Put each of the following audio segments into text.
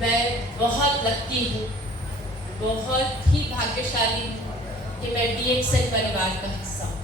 मैं बहुत लकी हूँ, बहुत ही भाग्यशाली हूँ कि मैं DXN परिवार का हिस्सा हूँ।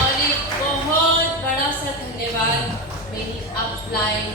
और एक बहुत बड़ा सा धन्यवाद मेरी upline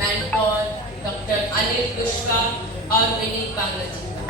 mentor doctor Anil Kushwaha और विनीत बांगला जी का।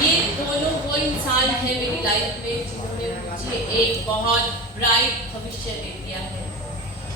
ये दोनों वो इंसान हैं मेरी लाइफ में जिन्होंने मुझे एक बहुत ब्राइट भविष्य दे दिया है,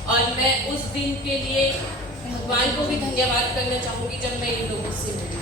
और मैं उस दिन के लिए भगवान को भी धन्यवाद करना चाहूँगी जब मैं इन लोगों से मिली।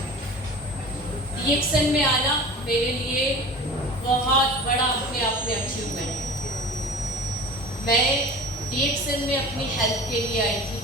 DXN में आना मेरे लिए बहुत बड़ा अपने आप में अचीवमेंट है। मैं DXN में अपनी हेल्थ के लिए आई थी।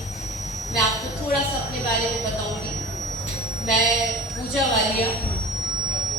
मैं आपको थोड़ा सा अपने बारे में बताऊंगी। मैं पूजा वालिया,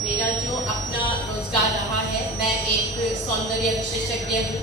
मेरा जो अपना रोजगार रहा है, मैं एक सौंदर्य विशेषज्ञ हूँ,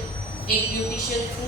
एक ब्यूटिशियन हूँ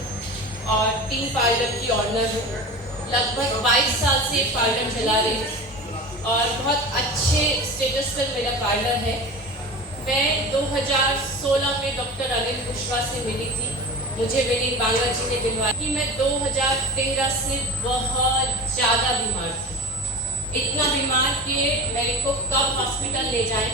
और 3 पार्लर की ऑनर हूँ। लगभग 22 साल से पार्लर चला रही हूँ और बहुत अच्छे स्टेटस पर मेरा पार्लर है। मैं 2016 में डॉक्टर अनिल कुशवाहा से मिली थी। मुझे विनीत बांगला जी ने दिलवाया कि मैं 2013 से बहुत ज़्यादा बीमार थी, इतना बीमार कि मेरे को कब हॉस्पिटल ले जाएं,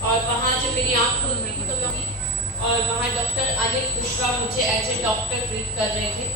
और वहाँ जब मेरी आँख खुल रही थी तो मैं और वहाँ डॉक्टर अनिल कुशवाहा मुझे एज ए डॉक्टर ट्रीट कर रहे थे।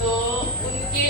तो उनके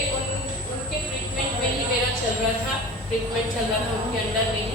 ट्रीटमेंट में ही मेरा चल रहा था, उनके अंडर में ही।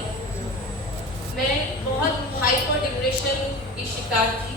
मैं बहुत हाइपर डिप्रेशन की शिकार थी,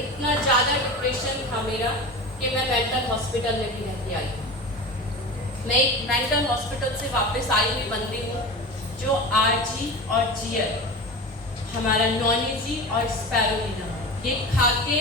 इतना ज़्यादा डिप्रेशन था मेरा कि मैं मेंटल हॉस्पिटल में भी रहती आई। मैं एक मेंटल हॉस्पिटल से वापस आई हुई बंदी हूँ जो RG और GL, हमारा नॉन-EG और स्पैरुलिना, ये खा के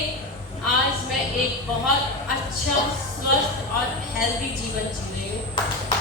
आज मैं एक बहुत अच्छा, स्वस्थ और हेल्दी जीवन जी रही हूँ।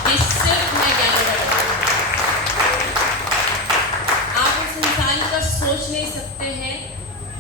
ये सिर्फ मैं आप उस इंसान का सोच नहीं सकते हैं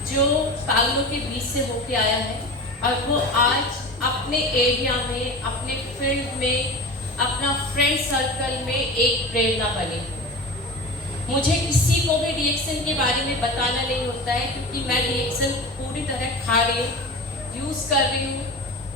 जो पागलों के बीच से होके आया है और वो आज अपने एरिया में, अपने फील्ड में, अपना फ्रेंड सर्कल में एक प्रेरणा बने। मुझे किसी को भी DXN के बारे में बताना नहीं होता है, क्योंकि मैं DXN पूरी तरह खा रही हूँ, यूज़ कर रही हूँ।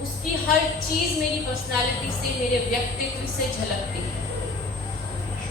उसकी हर चीज़ मेरी पर्सनालिटी से, मेरे व्यक्तित्व से झलकती है।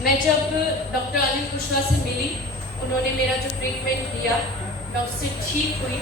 मैं जब डॉक्टर अनिल कुशवाहा से मिली, उन्होंने मेरा जो ट्रीटमेंट दिया, मैं उससे ठीक हुई।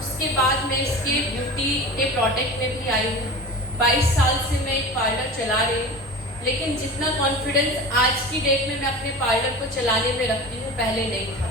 उसके बाद मैं इसके ब्यूटी के प्रोडक्ट में भी आई हूँ। 22 साल से मैं एक पार्लर चला रही हूँ, लेकिन जितना कॉन्फिडेंस आज की डेट में मैं अपने पार्लर को चलाने में रखती हूँ, पहले नहीं था।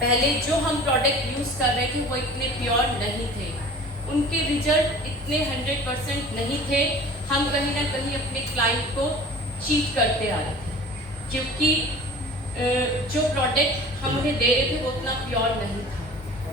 पहले जो हम प्रोडक्ट यूज़ कर रहे थे वो इतने प्योर नहीं थे, उनके रिजल्ट इतने 100% नहीं थे। हम कहीं ना कहीं अपने क्लाइंट को चीट करते आ रहे थे, क्योंकि जो प्रोडक्ट हम उन्हें दे रहे थे वो उतना प्योर नहीं था।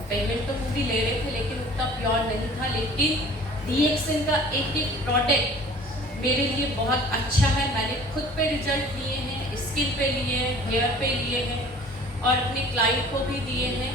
पेमेंट तो पूरी ले रहे थे लेकिन उतना प्योर नहीं था। लेकिन DXN का एक एक प्रोडक्ट मेरे लिए बहुत अच्छा है। मैंने खुद पे रिजल्ट लिए हैं, स्किन पे लिए हैं, हेयर पे लिए हैं और अपने क्लाइंट को भी दिए हैं।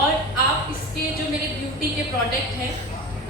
और आप इसके जो मेरे ब्यूटी के प्रोडक्ट हैं,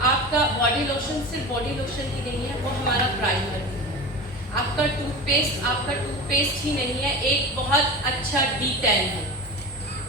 आपका बॉडी लोशन सिर्फ बॉडी लोशन ही नहीं है, वो हमारा प्राइमर भी है। आपका टूथपेस्ट ही नहीं है, एक बहुत अच्छा D10 है।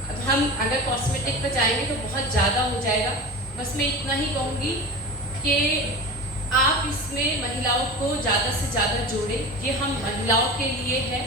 अब हम अगर कॉस्मेटिक पर जाएंगे तो बहुत ज़्यादा हो जाएगा। बस मैं इतना ही कहूँगी कि आप इसमें महिलाओं को ज़्यादा से ज़्यादा जोड़ें। ये हम महिलाओं के लिए है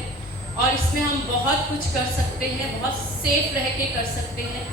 और इसमें हम बहुत कुछ कर सकते हैं, बहुत सेफ रह के कर सकते हैं।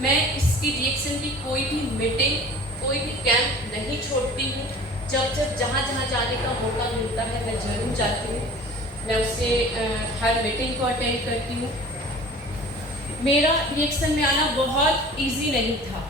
मैं इसकी DXN की कोई भी मीटिंग, कोई भी कैंप नहीं छोड़ती हूँ। जब जहाँ जाने का मौका मिलता है मैं ज़रूर जाती हूँ। मैं उससे हर मीटिंग को अटेंड करती हूँ। मेरा DXN में आना बहुत ईजी नहीं था।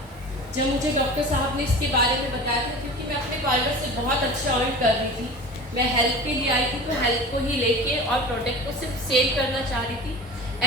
जब मुझे डॉक्टर साहब ने इसके बारे में बताया था, क्योंकि मैं अपने पार्लर से बहुत अच्छा अर्न कर रही थी, मैं हेल्थ के लिए आई थी तो हेल्थ को ही लेके और प्रोडक्ट को सिर्फ सेल करना चाह रही थी,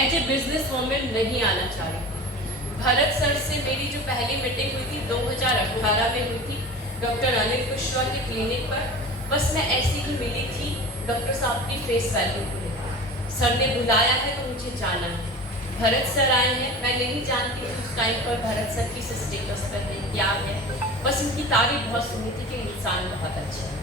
एज ए बिजनेस वूमेन नहीं आना चाह रही थी। भरत सर से मेरी जो पहली मीटिंग हुई थी 2018 में हुई थी डॉक्टर अनिल कुशवाहा के क्लिनिक पर। बस मैं ऐसी ही मिली थी डॉक्टर साहब की फेस वैल्यू को लेकर। सर ने बुलाया है तो मुझे जाना है। भरत सर आए हैं, मैं नहीं जानती थी उस टाइम पर भरत सर किस स्टेटस पर है, क्या है। बस उनकी तारीफ बहुत सुनी थी कि इंसान बहुत अच्छा है।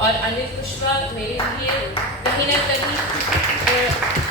और अनिल कुशवाहा मेरे लिए कहीं ना कहीं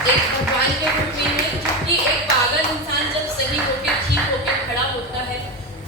एक भगवान के रूप में है, क्योंकि एक पागल इंसान जब सही होकर ठीक होकर खड़ा होता है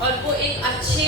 और वो एक अच्छे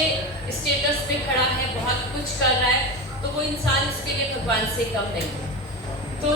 स्टेटस पे खड़ा है, बहुत कुछ कर रहा है, तो वो इंसान उसके लिए भगवान से कम नहीं है। तो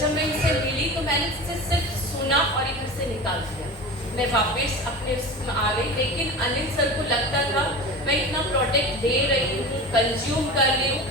जब मैं इनसे मिली तो मैंने इससे सिर्फ सुना और इधर से निकाल दिया। मैं वापस अपने उसमें आ गई, लेकिन अनिल सर को लगता था मैं इतना प्रोडक्ट दे रही हूँ, कंज्यूम कर रही हूँ,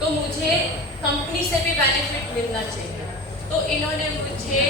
तो मुझे कंपनी से भी बेनिफिट मिलना चाहिए। तो इन्होंने मुझे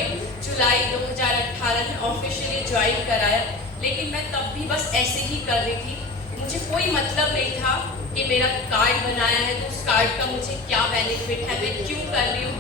जुलाई 2018 में ऑफिशियली ज्वाइन कराया, लेकिन मैं तब भी बस ऐसे ही कर रही थी। मुझे कोई मतलब नहीं था कि मेरा कार्ड बनाया है तो उस कार्ड का मुझे क्या बेनिफिट है, मैं क्यों कर रही हूँ।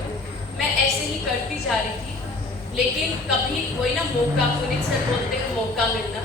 मैं ऐसे ही करती जा रही थी, लेकिन कभी कोई ना मौका, पुनीत सर बोलते हैं मौका मिलना,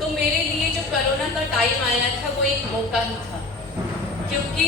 तो मेरे लिए जो कोरोना का टाइम आया था वो एक मौका ही था। क्योंकि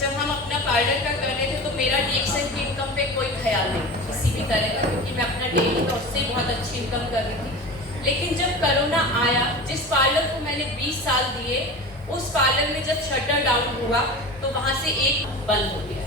जब हम अपना पार्लर का कर रहे थे तो मेरा DXN की इनकम पे कोई ख्याल नहीं था किसी भी तरह का, क्योंकि मैं अपना डेली तो उससे बहुत अच्छी इनकम कर रही थी। लेकिन जब कोरोना आया, जिस पार्लर को मैंने 20 साल दिए, उस पार्लर में जब शटर डाउन हुआ तो वहाँ से एक बंद हो गया।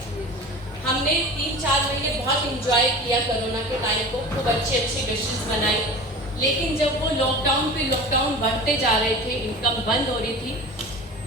हमने 3-4 महीने बहुत इंजॉय किया कोरोना के टाइम को, खूब अच्छी अच्छी डिशेस बनाई, लेकिन जब वो लॉकडाउन पे लॉकडाउन बढ़ते जा रहे थे, इनकम बंद हो रही थी।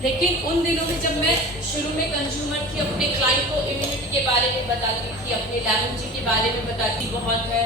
लेकिन उन दिनों में जब मैं शुरू में कंज्यूमर थी, अपने क्लाइंट को इम्यूनिटी के बारे में बताती थी, अपने लेमन जी के बारे में बताती, बहुत है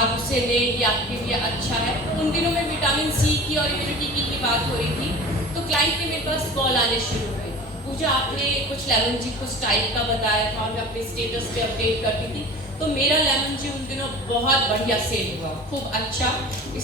आप उसे लें, ये आपके लिए अच्छा है। तो उन दिनों में विटामिन C की और इम्यूनिटी की बात हो रही थी, तो क्लाइंट के मेरे पास कॉल आने शुरू हुए, पूजा आपने कुछ लेमन जी कुछ टाइप का बताया था और मैं अपने स्टेटस पे अपडेट करती थी, तो मेरा लेमन जी उन दिनों बहुत बढ़िया सेल हुआ, खूब अच्छा।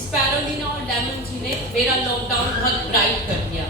स्पैरोलिना और लेमन जी ने मेरा लॉकडाउन बहुत ब्राइट कर दिया।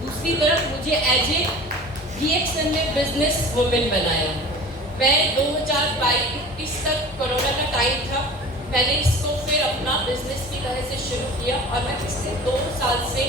दूसरी तरफ मुझे एज ए DXN में बिजनेस वुमेन बनाया। मैं 2022 तक कोरोना का टाइम था, मैंने इसको फिर अपना बिजनेस की तरह से शुरू किया और मैं पिछले 2 साल से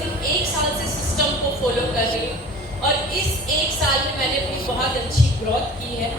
नहीं 1 साल से सिस्टम को फॉलो कर रही हूँ और इस 1 साल में मैंने अपनी बहुत अच्छी ग्रोथ की है।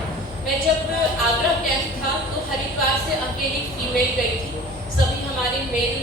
मैं जब आगरा कैंप था तो हरिद्वार से अकेली फीमेल गई थी, सभी हमारे मेल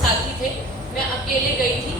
साथी थे, मैं अकेले गई थी।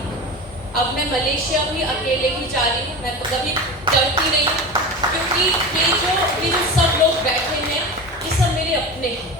अब मैं मलेशिया भी अकेले ही जा रही हूँ, मैं तो कभी डरती नहीं हूँ, क्योंकि ये जो सब लोग बैठे हैं ये सब मेरे अपने हैं।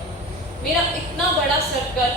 मेरा इतना बड़ा सर्कल,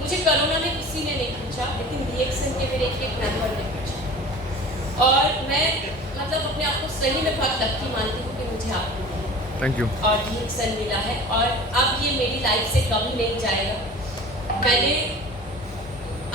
मुझे कोरोना में किसी ने नहीं पूछा, लेकिन DXN के मेरे एक मेंबर ने पूछा और मैं मतलब अपने आप को सही में बहुत लकी मानती हूँ कि मुझे आपको मिला। Thank you. और DXN मिला है और अब ये मेरी लाइफ से कभी नहीं जाएगा। मैंने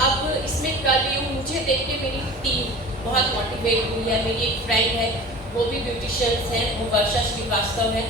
अब इसमें कर रही हूँ, मुझे देख के मेरी टीम बहुत मोटिवेट हुई है। मेरी एक फ्रेंड है, वो भी ब्यूटिशियंस है, वो वर्षा श्रीवास्तव है,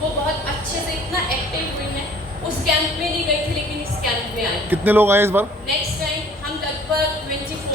वो बहुत अच्छे से इतना एक्टिव हुई है। उस कैंप में नहीं गई थी, लेकिन इस कैंप में आई। कितने लोग आए इस बार? नेक्स्ट टाइम हम लगभग 24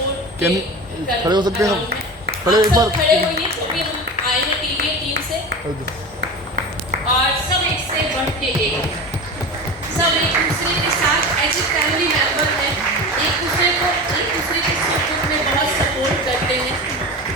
खड़े हो सकते हैं हम? खड़े एक बार खड़े होइए, जो भी हम आए हैं टीवी टीम से, और सब एक से बढ़ के एक, सब एक दूसरे के साथ एज ए फैमिली मेंबर है, एक दूसरे के सुख दुख में बहुत सपोर्ट करते हैं।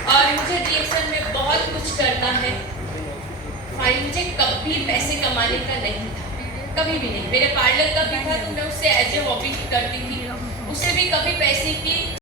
और मुझे DXN में बहुत कुछ करना है। फाइन, मुझे कभी पैसे कमाने का नहीं था, कभी भी नहीं। मेरे पार्लर का भी था तो मैं उससे एज ए हॉबी करती थी, उससे भी कभी पैसे की